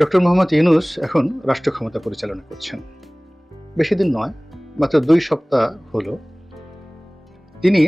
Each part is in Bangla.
ডক্টর মোহাম্মদ ইউনূস এখন রাষ্ট্র ক্ষমতা পরিচালনা করছেন। বেশি দিন নয়, মাত্র 2 সপ্তাহ হলো তিনি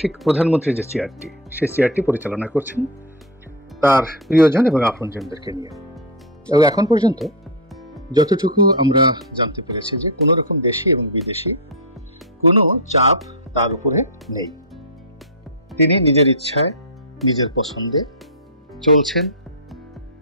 ঠিক প্রধানমন্ত্রীর যে চেয়ারটি, সেই চেয়ারটি পরিচালনা করছেন তার প্রিয়জন এবং আপনজনদেরকে নিয়ে। এবং এখন পর্যন্ত যতটুকু আমরা জানতে পেরেছি যে কোনো রকম দেশি এবং বিদেশি কোনো চাপ তার উপরে নেই। তিনি নিজের ইচ্ছায়, নিজের পছন্দে চলছেন।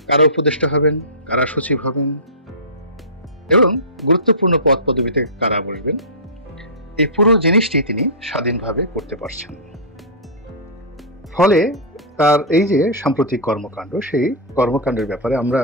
কারা উপদেষ্টা হবেন, কারা সচিব হবেন এবং গুরুত্বপূর্ণ পদ পদবিতে কারা বসবেন, এই পুরো জিনিসটি তিনি স্বাধীনভাবে করতে পারছেন। ফলে তার এই যে সাম্প্রতিক কর্মকাণ্ড, সেই কর্মকাণ্ডের ব্যাপারে আমরা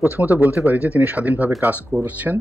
প্রথমত বলতে পারি যে তিনি স্বাধীনভাবে কাজ করছেন।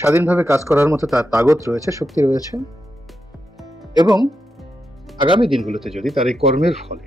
স্বাধীনভাবে কাজ করার মতো তার তাগত রয়েছে, শক্তি রয়েছে। এবং আগামী দিনগুলোতে যদি তার এই কর্মের ফলে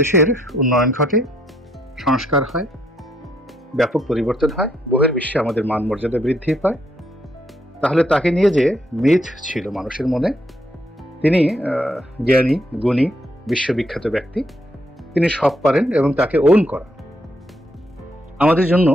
দেশের উন্নয়ন ঘটে, সংস্কার হয়, ব্যাপক পরিবর্তন হয়, বহির্বিশ্বে আমাদের মান মর্যাদা বৃদ্ধি পায়, তাহলে তাকে নিয়ে যে মিথ ছিল মানুষের মনে, তিনি জ্ঞানী, গুণী, বিশ্ববিখ্যাত ব্যক্তি, তিনি সব পারেন এবং তাকে ওন করা আমাদের জন্য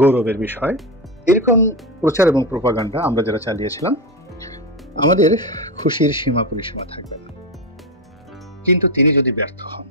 গৌরবের বিষয়। এরকম প্রচার এবং প্রোপাগান্ডা আমরা যারা চালিয়েছিলাম, আমাদের খুশির সীমা পরিসীমা থাকবে না। কিন্তু তিনি যদি ব্যর্থ হন,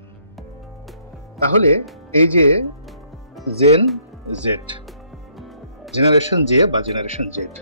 তাহলে এই যে জেনারেশন জে বা জেনারেশন জেড,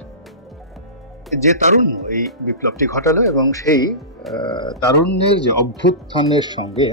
যে তারুণ্য এই বিপ্লবটি ঘটালো এবং সেই তারুণ্যের যে অভ্যুত্থানের সঙ্গে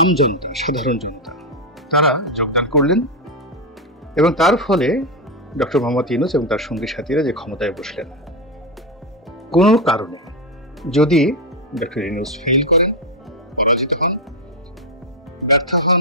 আমজনতা, সাধারণ জনতা, তারা যোগদান করলেন এবং তার ফলে ডক্টর মোহাম্মদ ইউনূস এবং তার সঙ্গী সাথীরা যে ক্ষমতায় বসলেন, কোনো কারণে যদি ডক্টর ইউনূস ফেল করেন, পরাজিত হন, ব্যর্থ হন,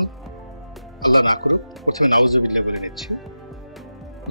আল্লাহ না করুক, প্রথমে নাউজুবিল্লাহ বলে নিচ্ছে,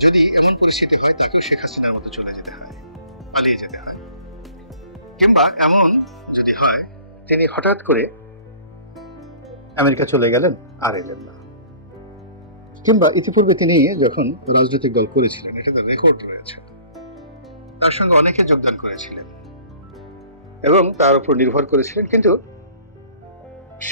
যদি এমন পরিস্থিতি হয় তাকেও শেখ হাসিনার মতো চলে যেতে হয়, পালিয়ে যেতে হয়, কিংবা এমন যদি হয় তিনি হঠাৎ করে আমেরিকা চলে গেলেন আর এলেন না, কিংবা ইতিপূর্বে তিনি যখন রাজনৈতিক দল করেছিলেন, এটা তো রেকর্ড রয়েছে, তার সঙ্গে অনেকে যোগদান করেছিলেন এবং তার উপর নির্ভর করেছিলেন, কিন্তু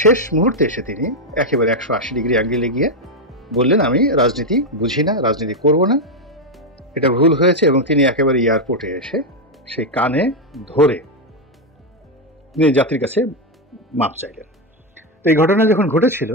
শেষ মুহূর্তে এসে তিনি একেবারে 180 ডিগ্রি অ্যাঙ্গেলে গিয়ে বললেন, আমি রাজনীতি বুঝি না, রাজনীতি করব না, এটা ভুল হয়েছে। এবং তিনি একেবারে এয়ারপোর্টে এসে সেই কানে ধরে তিনি জাতির কাছে মাপ চাইলেন। এই ঘটনা যখন ঘটেছিল,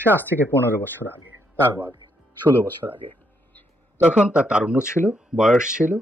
সে আজ থেকে 15 বছর আগে, তারও আগে, 16 বছর আগে, তখন তার তারুণ্য ছিল, বয়স ছিল,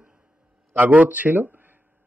তাগত ছিল।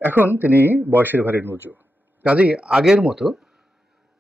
এখন তিনি বয়সের ভারে নুজু, কাজেই আগের মতো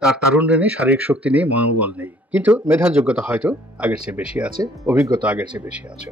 তার তারুণ্য নেই, শারীরিক শক্তি নেই, মনোবল নেই, কিন্তু মেধার যোগ্যতা হয়তো আগের চেয়ে বেশি আছে, অভিজ্ঞতা আগের চেয়ে বেশি আছে।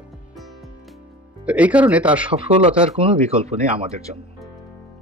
তো এই কারণে তার সফলতার কোনো বিকল্প নেই আমাদের জন্য।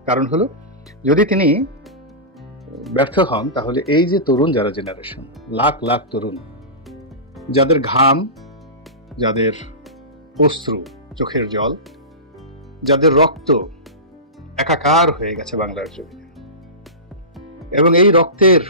কারণ হলো, যদি তিনি ব্যর্থ হন, তাহলে এই যে তরুণ যারা জেনারেশন, লাখ লাখ তরুণ, যাদের ঘাম, যাদের অশ্রু, চোখের জল, যাদের রক্ত একাকার হয়ে গেছে বাংলার জমিনে, এবং এই রক্তের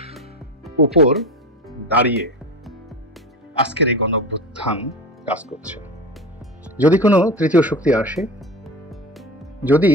উপর দাঁড়িয়ে আজকের এই গণঅভ্যুত্থান কাজ করছে, যদি কোনো তৃতীয় শক্তি আসে, যদি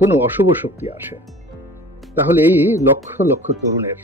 কোনো অশুভ শক্তি আসে, তাহলে এই লক্ষ লক্ষ তরুণের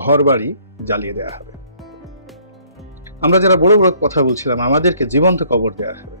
ঘর বাড়ি জ্বালিয়ে দেওয়া হবে। আমরা যারা বড় বড় কথা বলছিলাম, আমাদেরকে জীবন্ত কবর দেওয়া হবে।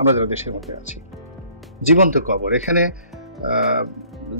আমরা যারা দেশের মধ্যে আছি, জীবন্ত কবর। এখানে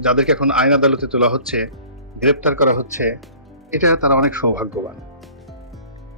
যাদেরকে এখন আইন আদালতে তোলা হচ্ছে, গ্রেপ্তার করা হচ্ছে, এটা তারা অনেক সৌভাগ্যবান।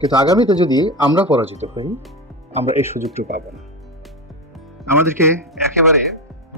কিন্তু আগামীতে যদি আমরা পরাজিত হই, আমরা এই সুযোগটুকু পাবো না। আমাদেরকে একেবারে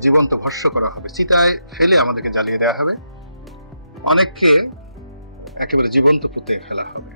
জীবন্ত ভস্য করা হবে, চিতায় ফেলে আমাদেরকে জ্বালিয়ে দেওয়া হবে, অনেককে একেবারে জীবন্ত পুঁতে ফেলা হবে,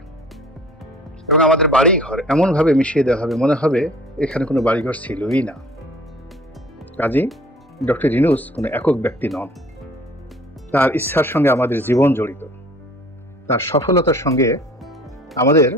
এবং আমাদের বাড়ি ঘর এমন ভাবে মিশিয়ে দেওয়া হবে, মনে হবে এখানে কোনো বাড়িঘর ছিলই না। কাজেই ডক্টর ইউনূস কোনো একক ব্যক্তি নন, তার ইচ্ছার সঙ্গে আমাদের জীবন জড়িত, তার সফলতার সঙ্গে আমাদের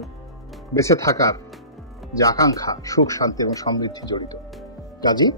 বেঁচে থাকার যে আকাঙ্ক্ষা, সুখ, শান্তি এবং সমৃদ্ধি জড়িত। কাজেই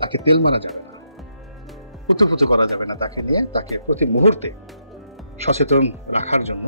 তাকে তেল মারা যাবে না, পুতুপুতু করা যাবে না তাকে নিয়ে। তাকে প্রতি মুহূর্তে সচেতন রাখার জন্য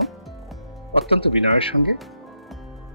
অত্যন্ত বিনয়ের সঙ্গে,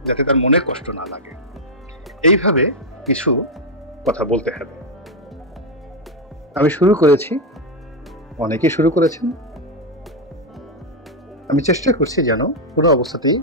যাতে তার মনে কষ্ট না লাগে, এইভাবে কিছু কথা বলতে হবে। আমি শুরু করেছি, অনেকেই শুরু করেছেন, আমি চেষ্টা করছি যেন কোনো অবস্থাতেই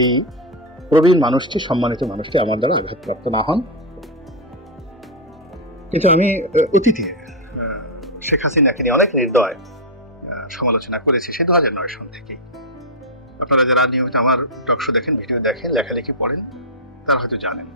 এই প্রবীণ মানুষটি, সম্মানিত মানুষটি আমার দ্বারা আঘাতপ্রাপ্ত না হন। কিন্তু আমি অতীতে শেখ হাসিনাকে নিয়ে অনেক নির্দয় সমালোচনা করেছি, সে 2009 সাল থেকেই। আপনারা যারা নিয়মিত আমার টকশো দেখেন, ভিডিও দেখেন, লেখালেখি পড়েন, তারা হয়তো জানেন।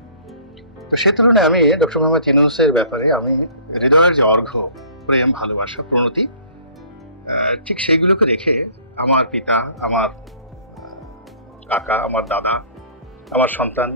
তো সে তুলনায় আমি ডক্টর মোহাম্মদ ইউনূসের ব্যাপারে আমি হৃদয়ের যে অর্ঘ্য, প্রেম, ভালোবাসা, প্রণতি, ঠিক সেইগুলোকে রেখে আমার পিতা, আমার কাকা, আমার দাদা, আমার সন্তান,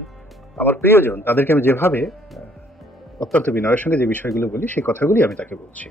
আমার প্রিয়জন, তাদেরকে আমি যেভাবে অত্যন্ত বিনয়ের সঙ্গে যে বিষয়গুলো বলি, সেই কথাগুলি আমি তাকে বলছি।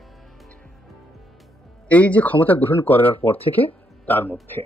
এই যে ক্ষমতা গ্রহণ করার পর থেকে তার মধ্যে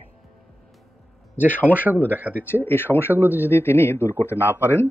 যে সমস্যাগুলো দেখা দিচ্ছে, এই সমস্যাগুলো যদি তিনি দূর করতে না পারেন,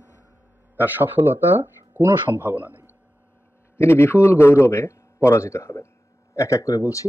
তার সফলতার কোনো সম্ভাবনা নেই। তিনি বিপুল গৌরবে পরাজিত হবেন। এক এক করে বলছি।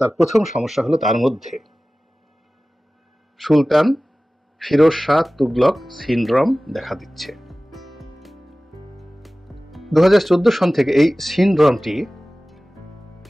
তার প্রথম সমস্যা হলো তার মধ্যে সুলতান ফিরোজ শাহ তুগলক সিনড্রোম দেখা দিচ্ছে। 2014 সন থেকে এই সিনড্রোমটি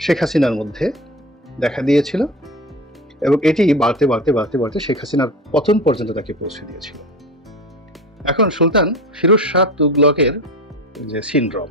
শেখ হাসিনার মধ্যে দেখা দিয়েছিল এবং এটি বাড়তে বাড়তে বাড়তে বাড়তে শেখ হাসিনার পতন পর্যন্ত তাকে পৌঁছে দিয়েছিল। এখন সুলতান ফিরোজ শাহ তুগলকের যে সিনড্রোম,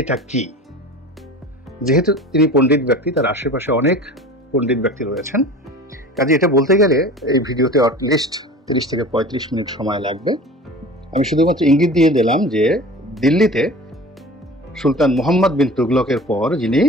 এটা কি? যেহেতু তিনি পণ্ডিত ব্যক্তি, তার আশেপাশে অনেক পণ্ডিত ব্যক্তি রয়েছেন, কাজে এটা বলতে গেলে এই ভিডিওতে অ্যাটলিস্ট 30 থেকে 35 মিনিট সময় লাগবে। আমি শুধুমাত্র ইঙ্গিত দিয়ে দিলাম যে দিল্লিতে সুলতান মুহাম্মদ বিন তুগলকের পর যিনি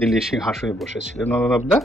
দিল্লির সিংহাসনে বসেছিলেন নবাবদা,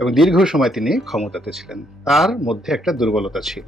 এবং দীর্ঘ সময় তিনি ক্ষমতাতে ছিলেন, তার মধ্যে একটা দুর্বলতা ছিল।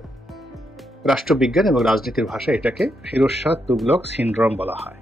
রাষ্ট্রবিজ্ঞান এবং রাজনীতির ভাষায় এটাকে ফিরোজ শাহ তুগলক সিনড্রোম বলা হয়।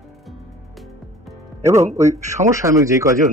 এবং ওই সমসাময়িক যে কজন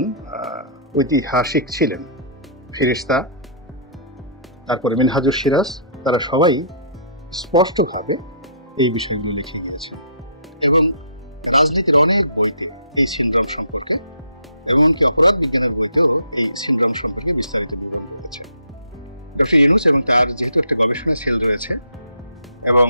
ঐতিহাসিক ছিলেন, ফিরিস্তা, তারপরে মিনহাজুস সিরাজ, তারা সবাই স্পষ্টভাবে এই বিষয়গুলো লিখে দিয়েছে। এবং রাজনীতির অনেক বইতে এই সিনড্রোম সম্পর্কে, এমনকি অপরাধ বিজ্ঞানের বইতেও এই সিনড্রোম সম্পর্কে বিস্তারিত রয়েছে। ডক্টর ইউনূস এবং তার যেহেতু একটা গবেষণা সেল রয়েছে এবং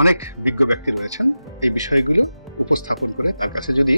অনেক বিজ্ঞ ব্যক্তি রয়েছেন, এই বিষয়গুলো উপস্থাপন করে তার কাছে যদি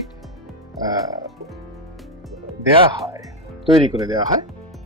দেয়া হয়, তৈরি করে দেওয়া হয়,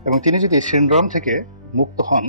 এবং তিনি যদি সিনড্রোম থেকে মুক্ত হন,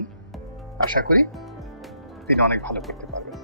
আশা করি তিনি অনেক ভালো করতে পারবেন।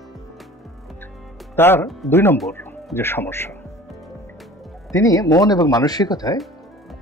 তার 2 নম্বর যে সমস্যা, তিনি মন এবং মানসিকতায়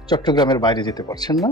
চট্টগ্রামের বাইরে যেতে পারছেন না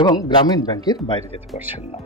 এবং গ্রামীণ ব্যাংকের বাইরে যেতে পারছেন না।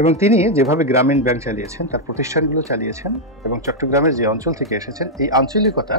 এবং তিনি যেভাবে গ্রামীণ ব্যাংক চালিয়েছেন, তার প্রতিষ্ঠানগুলো চালিয়েছেন, এবং চট্টগ্রামের যে অঞ্চল থেকে এসেছেন, এই আঞ্চলিকতা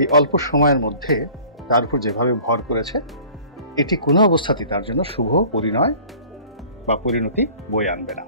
এই অল্প সময়ের মধ্যে তার উপর যেভাবে ভর করেছে, এটি কোনো অবস্থাতেই তার জন্য শুভ পরিণয় বা পরিণতি বয়ে আনবে না।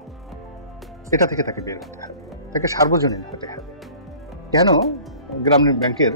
এটা থেকে তাকে বের হতে হবে, তাকে সার্বজনীন হতে হবে। কেন গ্রামীণ ব্যাংকের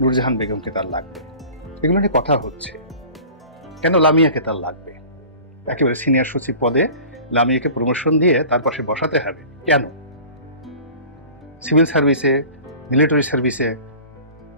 নূরজাহান বেগমকে তার লাগবে? এগুলো নিয়ে কথা হচ্ছে। কেন লামিয়াকে তার লাগবে? একেবারে সিনিয়র সচিব পদে লামিয়াকে প্রমোশন দিয়ে তার পাশে বসাতে হবে কেন? সিভিল সার্ভিসে, মিলিটারি সার্ভিসে,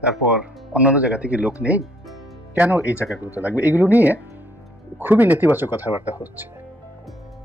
তারপর অন্যান্য জায়গা থেকে লোক নেই, কেন এই জায়গাগুলোতে লাগবে? এগুলো নিয়ে খুবই নেতিবাচক কথাবার্তা হচ্ছে।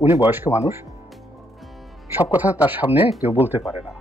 উনি বয়স্ক মানুষ, সব কথা তার সামনে কেউ বলতে পারে না,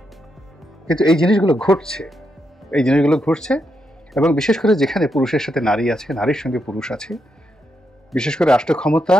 কিন্তু এই জিনিসগুলো ঘটছে। এবং বিশেষ করে যেখানে পুরুষের সাথে নারী আছে, নারীর সঙ্গে পুরুষ আছে, বিশেষ করে রাষ্ট্র ক্ষমতা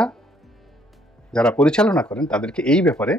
যারা পরিচালনা করেন, তাদেরকে এই ব্যাপারে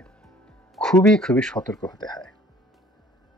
খুবই খুবই সতর্ক হতে হয়।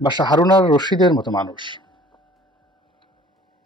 বাদশা হারুন আর রশিদের মতো মানুষ,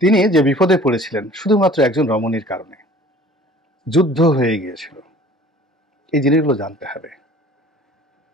তিনি যে বিপদে পড়েছিলেন শুধুমাত্র একজন রমণীর কারণে, যুদ্ধ হয়ে গিয়েছিল, এই জিনিসগুলো জানতে হবে।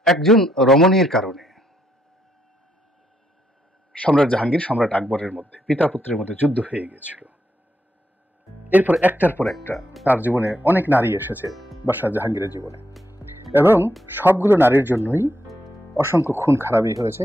একজন রমণীর কারণে সম্রাট জাহাঙ্গীর, সম্রাট আকবরের মধ্যে, পিতা পুত্রের মধ্যে যুদ্ধ হয়ে গিয়েছিল। এরপর একটার পর একটা তার জীবনে অনেক নারী এসেছে বাদশাহ জাহাঙ্গীরের জীবনে, এবং সবগুলো নারীর জন্যই অসংখ্য খুন খারাপি হয়েছে,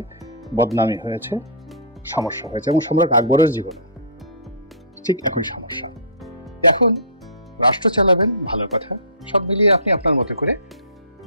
বদনামি হয়েছে, সমস্যা হয়েছে। এবং সম্রাট আকবরের জীবনে ঠিক এখন সমস্যা। এখন রাষ্ট্র চালাবেন, ভালো কথা, সব মিলিয়ে আপনি আপনার মতো করে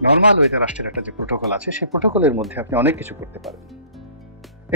নর্মাল ওয়েতে রাষ্ট্রের একটা যে প্রোটোকল আছে, সেই প্রোটোকলের মধ্যে আপনি অনেক কিছু করতে পারেন।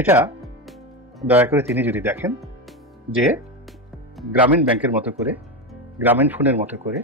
এটা দয়া করে তিনি যদি দেখেন যে গ্রামীণ ব্যাংকের মতো করে, গ্রামীণ ফোনের মতো করে,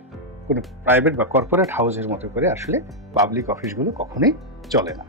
কোনো প্রাইভেট বা কর্পোরেট হাউসের মতো করে আসলে পাবলিক অফিসগুলো কখনোই চলে না।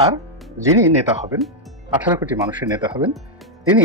আর যিনি নেতা হবেন, 18 কোটি মানুষের নেতা হবেন, তিনি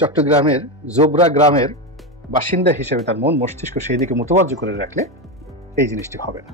চট্টগ্রামের জোবরা গ্রামের বাসিন্দা হিসেবে তার মন মস্তিষ্ক সেই দিকে মোতবাজ্য করে রাখলে এই জিনিসটি হবে না।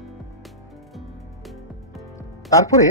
তারপরে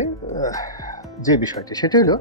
যে বিষয়টি সেটা হলো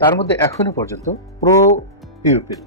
তার মধ্যে এখনো পর্যন্ত প্রো পিউপিল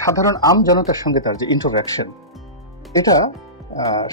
সাধারণ আম জনতার সঙ্গে তার যে ইন্টারঅ্যাকশন এটা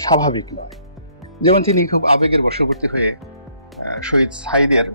স্বাভাবিক নয়। যেমন তিনি খুব আবেগের বশবর্তী হয়ে শহীদ সাইদের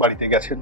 বাড়িতে গেছেন,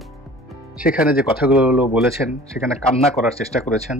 সেখানে যে কথাগুলো বলেছেন সেখানে কান্না করার চেষ্টা করেছেন।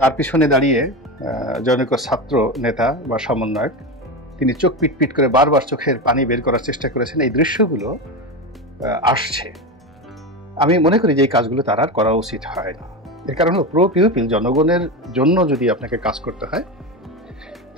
তার পিছনে দাঁড়িয়ে জনৈক ছাত্র নেতা বা সমন্বয়ক তিনি চোখ পিটপিট করে বারবার চোখের পানি বের করার চেষ্টা করেছেন। এই দৃশ্যগুলো আসছে। আমি মনে করি যে এই কাজগুলো তার আর করা উচিত হয় না। এর কারণ হলো প্রো পিউপিল জনগণের জন্য যদি আপনাকে কাজ করতে হয়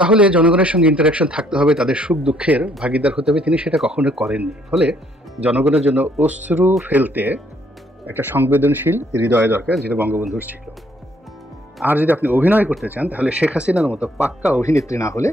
তাহলে জনগণের সঙ্গে ইন্টারাকশন থাকতে হবে, তাদের সুখ দুঃখের ভাগিদার হতে হবে। তিনি সেটা কখনো করেননি। ফলে জনগণের জন্য অশ্রু ফেলতে একটা সংবেদনশীল হৃদয় দরকার, যেটা বঙ্গবন্ধুর ছিল। আর যদি আপনি অভিনয় করতে চান তাহলে শেখ হাসিনার মতো পাক্কা অভিনেত্রী না হলে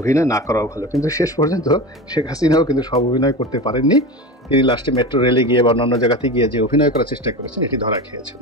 অভিনয় না করাও ভালো। কিন্তু শেষ পর্যন্ত শেখ হাসিনাও কিন্তু সব অভিনয় করতে পারেননি। তিনি লাস্টে মেট্রো রেলে গিয়ে বা অন্যান্য জায়গাতে গিয়ে যে অভিনয় করার চেষ্টা করেছেন এটি ধরা খেয়েছেন।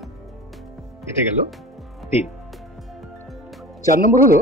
এটা গেল 3। 4 নম্বর হলো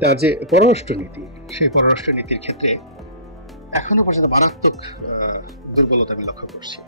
তার যে পররাষ্ট্রনীতি, সেই পররাষ্ট্রনীতির ক্ষেত্রে এখনো পর্যন্ত মারাত্মক দুর্বলতা আমি লক্ষ্য করছি।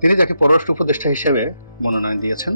তিনি যাকে পররাষ্ট্র উপদেষ্টা হিসেবে মনোনয়ন দিয়েছেন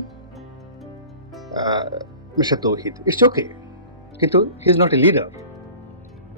মিস্টার তৌহিদ, ইটস ওকে, কিন্তু he is not a leader.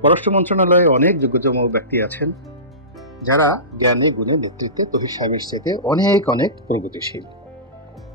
পররাষ্ট্র মন্ত্রণালয়ে অনেক যোগ্যতম ব্যক্তি আছেন যারা জ্ঞানে গুণে নেতৃত্বে তৌহিদ সাহেবের সাথে অনেক অনেক প্রগতিশীল।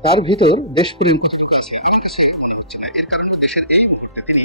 তার ভিতর দেশপ্রেম হচ্ছে না। এর কারণে দেশের এই মুহূর্তে তিনি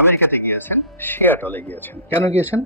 আমেরিকাতে গিয়েছেন, সিয়াটলে গিয়েছেন। কেন গিয়েছেন?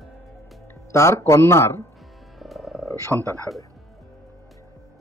তার কন্যার সন্তান হবে।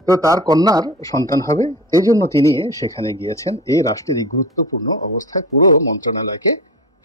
তো তার কন্যার সন্তান হবে এই জন্য তিনি সেখানে গিয়েছেন। এই রাষ্ট্রের এই গুরুত্বপূর্ণ অবস্থায় পুরো মন্ত্রণালয়কে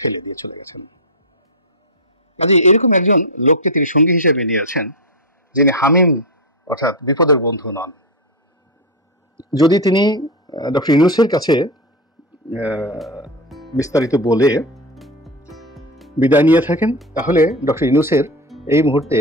ফেলে দিয়ে চলে গেছেন। কাজে এরকম একজন লোককে তিনি সঙ্গী হিসেবে নিয়েছেন যিনি হামিম অর্থাৎ বিপদের বন্ধু নন। যদি তিনি ডক্টর ইউনূসের কাছে বিস্তারিত বলে বিদায় নিয়ে থাকেন তাহলে ডক্টর ইউনূসের এই মুহূর্তে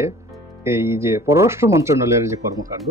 এই যে পররাষ্ট্র মন্ত্রণালয়ের যে কর্মকাণ্ড,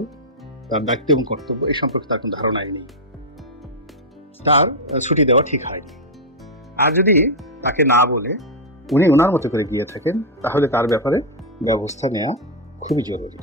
তার দায়িত্ব এবং কর্তব্য এই সম্পর্কে তার কোনো ধারণাই নেই। তার ছুটি দেওয়া ঠিক হয়নি। আর যদি তাকে না বলে উনি ওনার মতো করে গিয়ে থাকেন তাহলে তার ব্যাপারে ব্যবস্থা নেওয়া খুবই জরুরি।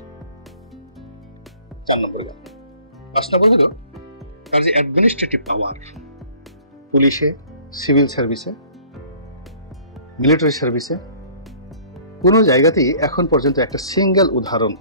4 নম্বর গেল। 5 নম্বর হলো তার যে অ্যাডমিনিস্ট্রেটিভ পাওয়ার, পুলিশে, সিভিল সার্ভিসে, মিলিটারি সার্ভিসে কোনো জায়গাতেই এখন পর্যন্ত একটা সিঙ্গেল উদাহরণ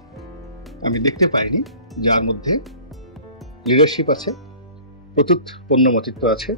আমি দেখতে পাইনি যার মধ্যে লিডারশিপ আছে, প্রত্যুত পণ্যমতিত্ব আছে,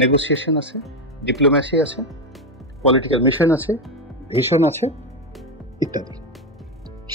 নেগোসিয়েশন আছে, ডিপ্লোম্যাসি আছে, পলিটিক্যাল মিশন আছে, ভিশন আছে ইত্যাদি।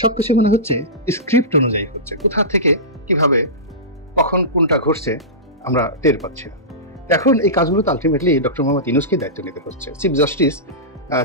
সবকিছু মনে হচ্ছে স্ক্রিপ্ট অনুযায়ী হচ্ছে। কোথা থেকে কিভাবে কখন কোনটা ঘটছে আমরা টের পাচ্ছি না। এখন এই কাজগুলো তো আলটিমেটলি ডক্টর মোহাম্মদ ইউনূসকে দায়িত্ব নিতে হচ্ছে। চিফ জাস্টিস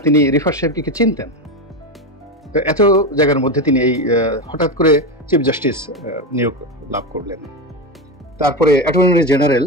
তিনি রিফাত সাহেবকে চিনতেন, তো এত জায়গার মধ্যে তিনি এই হঠাৎ করে চিফ জাস্টিস নিয়োগ লাভ করলেন, তারপরে অ্যাটর্নি জেনারেল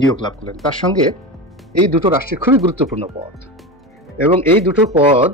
নিয়োগ লাভ করলেন। তার সঙ্গে এই দুটো রাষ্ট্রের খুবই গুরুত্বপূর্ণ পদ, এবং এই দুটো পদ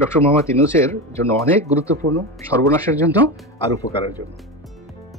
ডক্টর মোহাম্মদ ইউনূসের জন্য অনেক গুরুত্বপূর্ণ, সর্বনাশের জন্য আর উপকারের জন্য।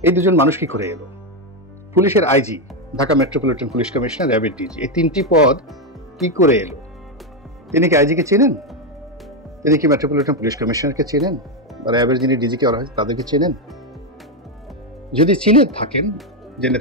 এই দুজন মানুষ কি করে এলো? পুলিশের IG, Dhaka metropolitan police commissioner, র্যাবের ডিজি, এই 3টি পদ কি করে এলো? তিনি কি আইজিকে চেনেন? তিনি কি মেট্রোপলিটন পুলিশ কমিশনারকে চেনেন? বা র্যাবের যিনি ডিজিকে করা হয়েছে তাদেরকে চেনেন? যদি জেনে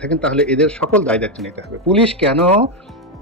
থাকেন তাহলে এদের সকল দায় দায়িত্ব নিতে হবে। পুলিশ কেন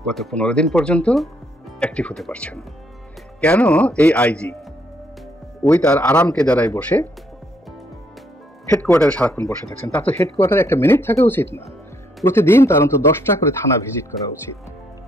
গত 15 দিন পর্যন্ত অ্যাক্টিভ হতে পারছে না? কেন এই আইজি ওই তার আরামকে দাঁড়ায় বসে হেডকোয়ার্টারে সারাক্ষণ বসে থাকছেন? তার তো হেডকোয়ার্টারে একটা মিনিট থাকা উচিত না। প্রতিদিন তার অন্তত 10টা করে থানা ভিজিট করা উচিত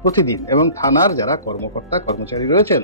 প্রতিদিন, এবং থানার যারা কর্মকর্তা কর্মচারী রয়েছেন,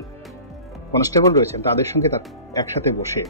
কনস্টেবল রয়েছেন, তাদের সঙ্গে তার একসাথে বসে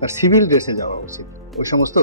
তার সিভিল ড্রেসে যাওয়া উচিত। ওই সমস্ত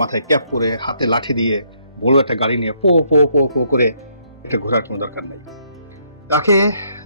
মাথায় ক্যাপ পরে হাতে লাঠি দিয়ে বড় একটা গাড়ি নিয়ে পো পো পো পো করে এটা ঘোরার কোনো দরকার নেই। তাকে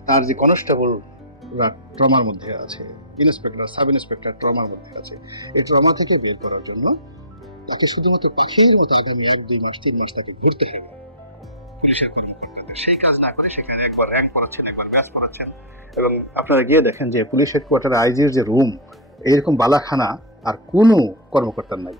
তার যে কনস্টেবলরা ট্রমার মধ্যে আছে, ইন্সপেক্টর, সাব ইন্সপেক্টর ট্রমার মধ্যে আছে, এই ট্রমা থেকে বের করার জন্য তাকে শুধুমাত্র পাখির মতো আগামী 1-2 মাস 3 মাস তাকে ঘুরতে হবে পুলিশের কর্মকর্তাদের। সেই কাজ না করে সেখানে একবার র্যাঙ্ক পড়াচ্ছেন, একবার ব্যাচ পড়াচ্ছেন। এবং আপনারা গিয়ে দেখেন যে পুলিশ হেডকোয়ার্টারে আইজির যে রুম, এইরকম বালাখানা আর কোনো কর্মকর্তার নাই।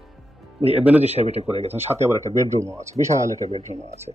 বেনজির সাহেব এটা করে গেছেন। সাথে আবার একটা বেডরুমও আছে, বিশাল একটা বেডরুমও আছে।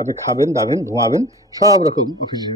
আপনি খাবেন, দাবেন, ঘুমাবেন, সব রকম অফিসের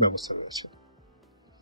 ব্যবস্থা রয়েছে।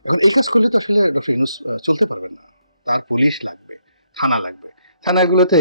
এখন এই কাজ করলে তো আসলে ডক্টর ইউনূস চলতে পারবে না। তার পুলিশ লাগবে, থানা লাগবে। থানাগুলোতে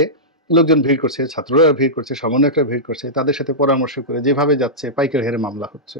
লোকজন ভিড় করছে, ছাত্ররা ভিড় করছে, সমন্বয়করা ভিড় করছে, তাদের সাথে পরামর্শ করে যেভাবে যাচ্ছে পাইকারি হারে মামলা হচ্ছে।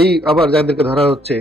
এই আবার যাদেরকে ধরা হচ্ছে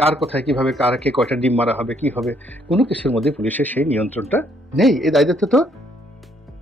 কার কোথায় কিভাবে কারকে কয়টা ডিম মারা হবে কি হবে কোনো কিছুর মধ্যে পুলিশের সেই নিয়ন্ত্রণটা নেই। এই দায়িত্ব তো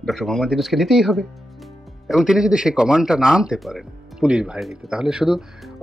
ডক্টর মোহাম্মদ ইউনূসকে নিতেই হবে। এবং তিনি যদি সেই কমান্ডটা না আনতে পারেন পুলিশ বাহিনীতে, তাহলে শুধু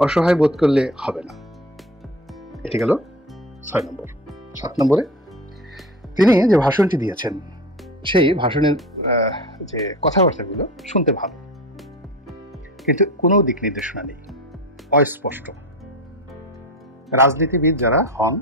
অসহায় বোধ করলে হবে না। এটি গেল 6 নম্বর। 7 নম্বরে তিনি যে ভাষণটি দিয়েছেন সেই ভাষণের যে কথাবার্তাগুলো শুনতে ভালো, কিন্তু কোনো দিক নির্দেশনা নেই, অস্পষ্ট। রাজনীতিবিদ যারা হন,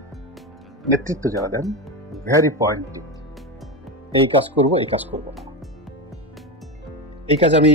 নেতৃত্ব যারা দেন, ভেরি পয়েন্টিং, এই কাজ করব এই কাজ করব না, এই কাজ আমি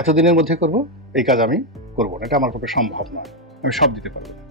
এতদিনের মধ্যে করব, এই কাজ আমি করব না, এটা আমার পক্ষে সম্ভব নয়, আমি সব দিতে পারবো না।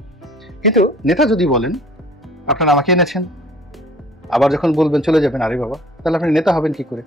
কিন্তু নেতা যদি বলেন আপনারা আমাকে এনেছেন, আবার যখন বলবেন চলে যাবেন, আরে বাবা তাহলে আপনি নেতা হবেন কি করে?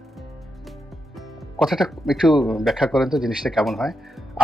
কথাটা একটু ব্যাখ্যা করেন তো, জিনিসটা কেমন হয়?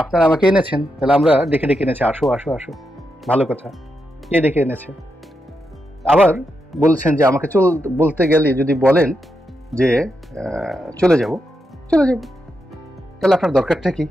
আপনারা আমাকে এনেছেন, তাহলে আমরা ডেকে ডেকে এনেছি, আসো আসো আসো, ভালো কথা, কে ডেকে এনেছে? আবার বলছেন যে আমাকে বলতে গেলে যদি বলেন যে চলে যাব, চলে যাব, তাহলে আপনার দরকারটা কি?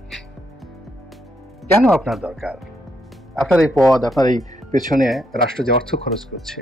কেন আপনার দরকার? আপনার এই পদ, আপনার এই পেছনে রাষ্ট্র যে অর্থ খরচ করছে,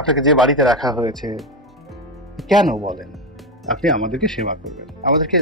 আপনাকে যে বাড়িতে রাখা হয়েছে, কেন বলেন আপনি আমাদেরকে সেবা করবেন, আমাদেরকে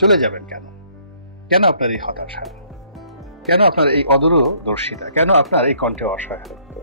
চলে যাবেন কেন? কেন আপনার এই হতাশা? কেন আপনার এই অদূরদর্শিতা? কেন আপনার এই কণ্ঠে অসহায়ত্ব?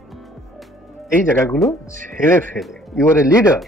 এই জায়গাগুলো ছেড়ে ফেলে, ইউ আর এ লিডার,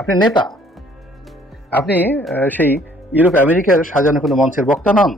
আপনি নেতা, আপনি সেই ইউরোপ আমেরিকার সাজানো কোনো মঞ্চের বক্তা নন,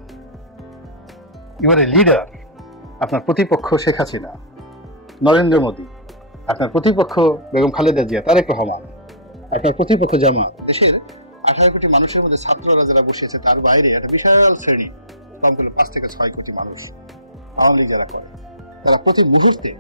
ইউ আর এ লিডার। আপনার প্রতিপক্ষ শেখ হাসিনা, নরেন্দ্র মোদী, আপনার প্রতিপক্ষ বেগম খালেদা জিয়া, তারেক রহমান, আপনার প্রতিপক্ষ জামাত, দেশের 18 কোটি মানুষের মধ্যে ছাত্ররা যারা বসেছে তার বাইরে একটা বিশাল শ্রেণী, কম করে 5 থেকে 6 কোটি মানুষ, আওয়ামী লীগ যারা করে, তারা প্রতি মুহূর্তে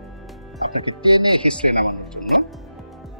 আপনাকে টেনে হিসড়ে নামানোর জন্য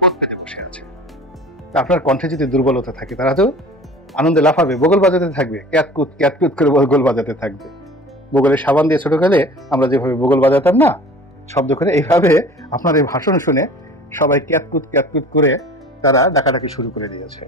পথ পেতে বসে আছে। আপনার কণ্ঠে যদি দুর্বলতা থাকে, তারা তো আনন্দে লাফাবে, বগল বাজাতে থাকবে, ক্যাতকুত ক্যাতকুত করে বগল বাজাতে থাকবে। বগলের সাবান দিয়ে ছোটকালে আমরা যেভাবে বগল বাজাতাম না, শব্দ করে, এইভাবে আপনার এই ভাষণ শুনে সবাই ক্যাতকুত ক্যাতকুত করে তারা ডাকাডাকি শুরু করে দিয়েছে।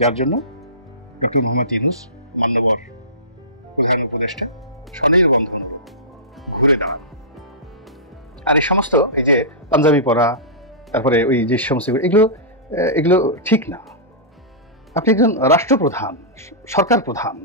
যার জন্য ডক্টর মোহাম্মদ ইউনূস মান্যবর প্রধান উপদেষ্টা স্বনির্বন্ধন ঘুরে দাঁড়ানো। আর এই সমস্ত এই যে পাঞ্জাবি পরা, তারপরে ওই যে সমস্ত এগুলো ঠিক না। আপনি একজন রাষ্ট্রপ্রধান, সরকার প্রধান।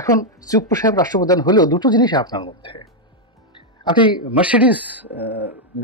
এখন চুপ্পু সাহেব রাষ্ট্রপ্রধান হলেও দুটো জিনিস আপনার মধ্যে, আপনি মার্সিডিজ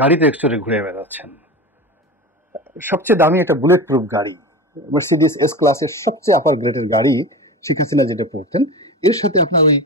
গাড়িতে চড়ে ঘুরে বেড়াচ্ছেন, সবচেয়ে দামি একটা বুলেট প্রুফ গাড়ি, মার্সিডিজ এস ক্লাসের সবচেয়ে আপার গ্রেডের গাড়ি শেখ হাসিনা যেটা পড়তেন, এর সাথে আপনার ওই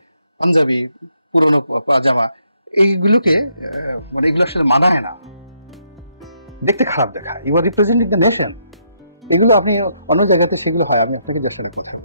পাঞ্জাবি, পুরনো পাজামা, এইগুলোকে মানে এগুলো আসলে মানায় না, দেখতে খারাপ দেখায়। You are representing the nation. এগুলো আপনি অন্য জায়গাতে সেগুলো হয়, আমি আপনাকে জাস্ট কোথায়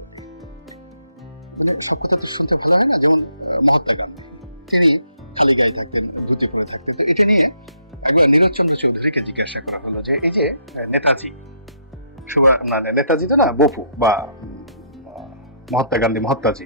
সব কথা শুনতে ভালো হয় না। যেমন মহাত্মা গান্ধী, তিনি খালি গায়ে থাকতেন, ধুতি পরে থাকতেন। তো এটা নিয়ে একবার নীরজ চন্দ্র চৌধুরীকে জিজ্ঞাসা করা হলো যে এই যে নেতাজি, নেতাজি তো না, বপু বা মহাত্মা গান্ধী, মহাত্মাজি,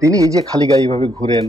তিনি এই যে খালি গায়ে এইভাবে ঘুরেন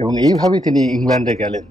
এবং এইভাবে তিনি ইংল্যান্ডে গেলেন,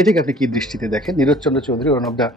এটাকে আপনি কি দৃষ্টিতে দেখেন? Niraj Chandra Chowdhury one of the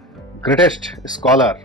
greatest scholar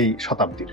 এই শতাব্দীর।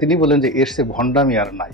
তিনি বলেন যে এর সে ভণ্ডামি আর নাই,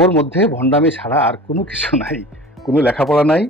ওর মধ্যে ভণ্ডামি ছাড়া আর কোনো কিছু নাই, কোনো লেখাপড়া নাই,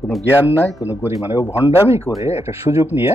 কোনো জ্ঞান নাই, কোনো গরিমা নাই। ও ভণ্ডামি করে একটা সুযোগ নিয়ে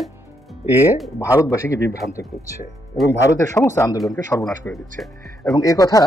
এ ভারতবাসীকে বিভ্রান্ত করছে এবং ভারতের সমস্ত আন্দোলনকে সর্বনাশ করে দিচ্ছে। এবং এ কথা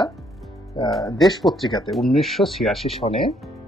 দেশ পত্রিকাতে 1986 সনে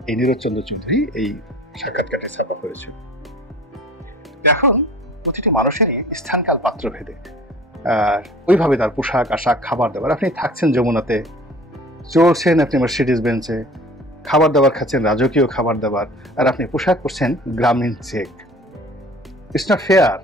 এই নীরজ চন্দ্র চৌধুরী এই সাক্ষাৎকারটি ছাপা করেছে। এখন প্রতিটি মানুষেরই স্থানকাল পাত্র ভেদে ওইভাবে তার পোশাক আশাক, খাবার দাবার। আপনি থাকছেন যমুনাতে, চলছেন আপনি মার্সিডিজ বেঞ্চে, খাবার দাবার খাচ্ছেন রাজকীয় খাবার দাবার, আর আপনি পোশাক পরছেন গ্রামীণ চেক। It's not fair.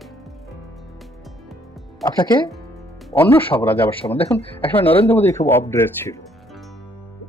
আপনাকে অন্য সবরা যাওয়ার সময় দেখুন, একসময় নরেন্দ্র মোদী খুব অপড্রেস ছিল,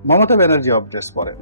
মমতা ব্যানার্জি অপড্রেস পড়েন,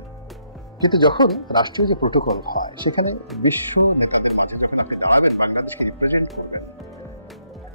কিন্তু যখন রাষ্ট্রীয় যে প্রোটোকল হয় সেখানে বিশ্ব নেতাদের মাঝে যখন আপনি দাঁড়াবেন, বাংলাদেশকে রিপ্রেজেন্ট করবেন,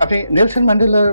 আপনি নেলসন ম্যান্ডেলার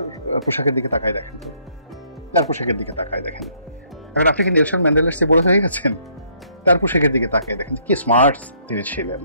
পোশাকের দিকে তাকায় দেখেন, তার পোশাকের দিকে তাকায় দেখেন। এখন আপনি কি নেলসন ম্যান্ডেলার চেয়ে বড় হয়ে গেছেন? তার পোশাকের দিকে তাকায় দেখেন কি স্মার্ট তিনি ছিলেন,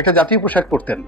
একটা জাতীয় পোশাক পরতেন,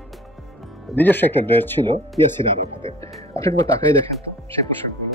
নিজস্ব একটা ড্রেস ছিল ইয়াসির আরাফাতের। আপনি একবার তাকাই দেখেন তো সেই পোশাকগুলো।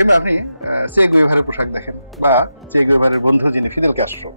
এবার আপনি চে গুয়েভারের পোশাক দেখেন, বা চে গুয়েভারের বন্ধু যিনি ফিদেল ক্যাস্ট্রো,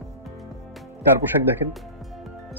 তার পোশাক দেখেন,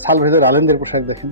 সালভেদর আলেন্দের পোশাক দেখেন,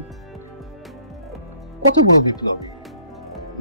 কত বড় বিপ্লবী।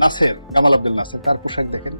নাসের, কামাল আব্দুল নাসের, তার পোশাক দেখেন।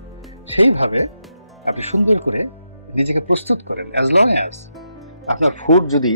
সেইভাবে আপনি সুন্দর করে নিজেকে প্রস্তুত করেন। অ্যাজ লং অ্যাজ আপনার ফুড যদি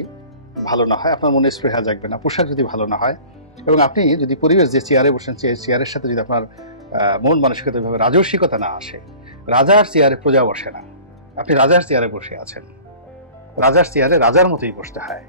ভালো না হয়, আপনার মনে স্পৃহা জাগবে না, পোশাক যদি ভালো না হয়, এবং আপনি যদি পরিবেশ যে চেয়ারে বসেন, চেয়ারের সাথে যদি আপনার মন মানসিকতা ভাবে রাজস্বিকতা না আসে, রাজার চেয়ারে প্রজা বসে না, আপনি রাজার চেয়ারে বসে আছেন, রাজার চেয়ারে রাজার মতোই বসতে হয়।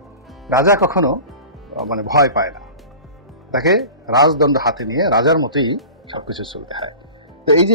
রাজা কখনো মানে ভয় পায় না, তাকে রাজদণ্ড হাতে নিয়ে রাজার মতোই সবকিছু চলতে হয়। তো এই যে